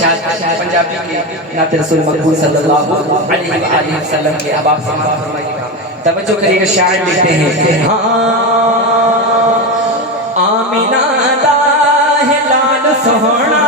शायद पंजाबी के नाते रसूल मकबूल सल्लल्लाहु अलैहि वसल्लम के अब आप समाअत फरमाइएगा। तवज्जो करिएगा, शायर लिखते हैं हाँ आमिना दा है लाल सोहना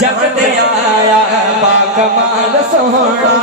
जग दे आया बाकमाल सोहना।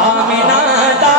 आमिना दा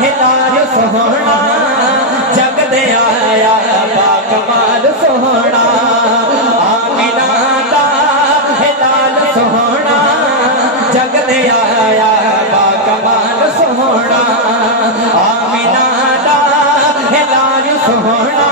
है लाल सोहना जग दे आया बाकमाल सोहना। आमिना दा है लाल सोहना जग दे आया बाकमाल सोहना। आमिना दा है लाल सोहना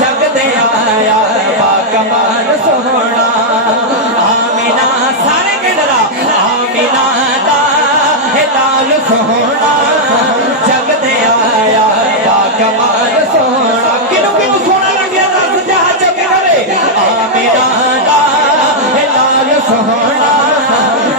जग दे आया बाकमाल सोहना। आमिना सारे के जरा आमिना दा है लाल सोहना जग दे आया बाकमाल सोहना। किनु किनु सोना लग गया दस जहां जग करे। आमिना दा है लाल सोहना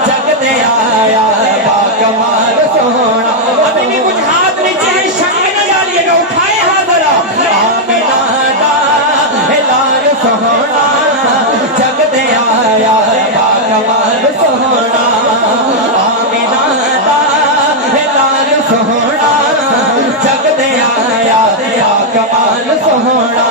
जग दे आया बाकमाल सोहना। अभी भी कुछ हाथ नीचे है, शक न डालिएगा, उठाए हाथ जरा। आमिना दा है लाल सोहना जग दे आया बाकमाल सोहना। आमिना दा है लाल सोहना जग दे आया बाकमाल सोहना।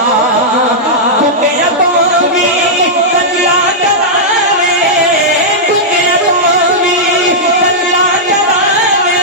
कुकिया तो भी कल्ला करावे, कुकिया तो भी कल्ला करावे,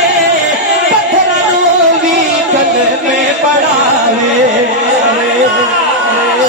पत्थरों भी कल में पड़ावे।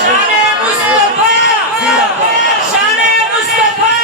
शाने मुस्तफा, शाने मुस्तफा,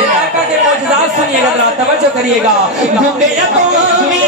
ये आका के मौजूदात सुनिएगा, जरा तवज्जो करिएगा। कुकिया तो भी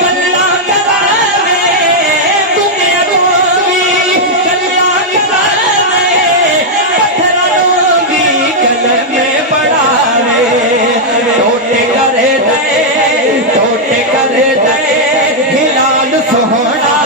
कल्ला करावे, कुकिया तो भी कल्ला करावे, पत्थरों भी कल में पड़ावे। टोटे करे दे हिलाल सोहना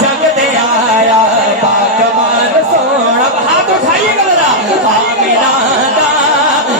जग दे आया बाकमाल सोहना। हाथ उठाइएगा जरा। आमिना दा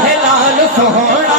है लाल सोहना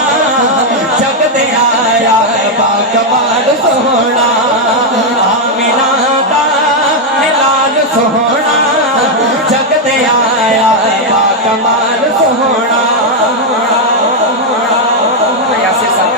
जग दे आया बाकमाल सोहना। आमिना दा है लाल सोहना जग दे आया बाकमाल सोहना। यासिर साहब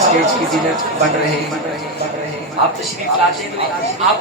स्टेज की जीनत बन रहे हैं, आप तशरीफ लाते तो आप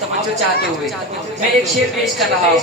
तवज्जो चाहते हुए मैं एक शेर पेश कर रहा हूँ।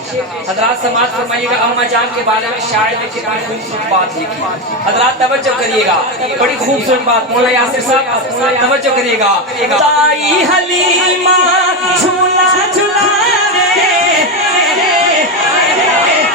हजरात समाअत फरमाइएगा। अम्मा जान के बारे में शायर ने कितनी खूबसूरत बात लिखी। हजरात तवज्जो करिएगा, बड़ी खूबसूरत बात। मौला यासिर साहब तवज्जो करिएगा। ताई हलीमा झूला झुलावे,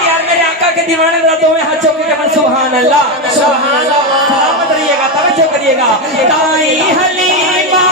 यार मेरे आका के दीवाने जरा दो हाथ चौके के सुभान अल्लाह सुभान अल्लाह। सलामत रहिएगा, तवज्जो करिएगा। ताई हलीमा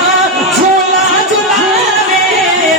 झूला झुलावे,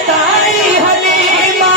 ताई हलीमा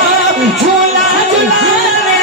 झूला झुलावे,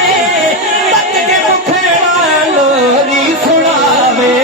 तक के मुखड़ा लोरी सुनावे।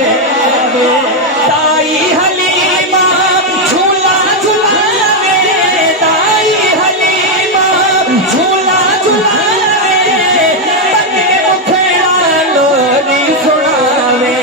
ताई हलीमा झूला झुलावे, ताई हलीमा झूला झुलावे, तक के मुखड़ा लोरी सुनावे।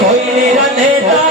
कोई नहीं रहता,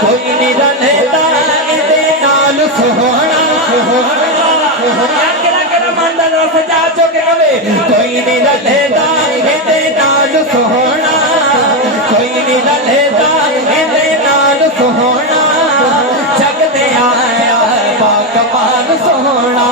कोई नहीं रहता इदे नाल सोहना। सजा चुके कवे कोई नहीं रहता इदे नाल सोहना, कोई नहीं रहता इदे नाल सोहना जग दे आया बाकमाल सोहना।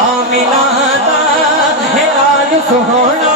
आमिना दा है लाल सोहना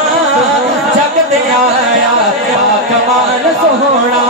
जग दे आया बाकमाल सोहना।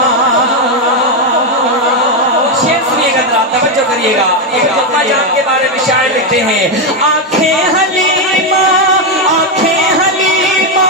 शेर सुनिएगा, जरा तवज्जो करिएगा। अम्मा जान के बारे में शायर लिखते हैं आंखें हलीमा, आंखें हलीमा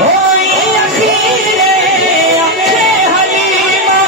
होई अखीरे, आंखें हलीमा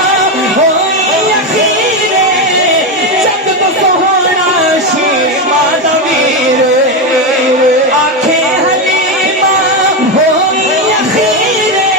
होई अखीरे, जग तो सोहना शीमा दवीर। आंखें हलीमा होई अखीरे,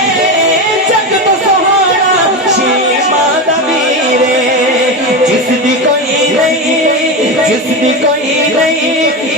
जग तो सोहना शीमा दवीर। जिसदी कोई नहीं, जिसदी कोई नहीं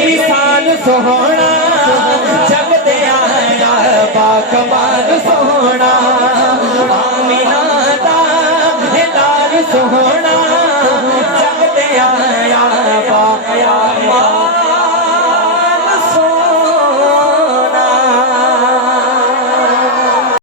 मिसाल सोहना जग दे आया बाकमाल सोहना।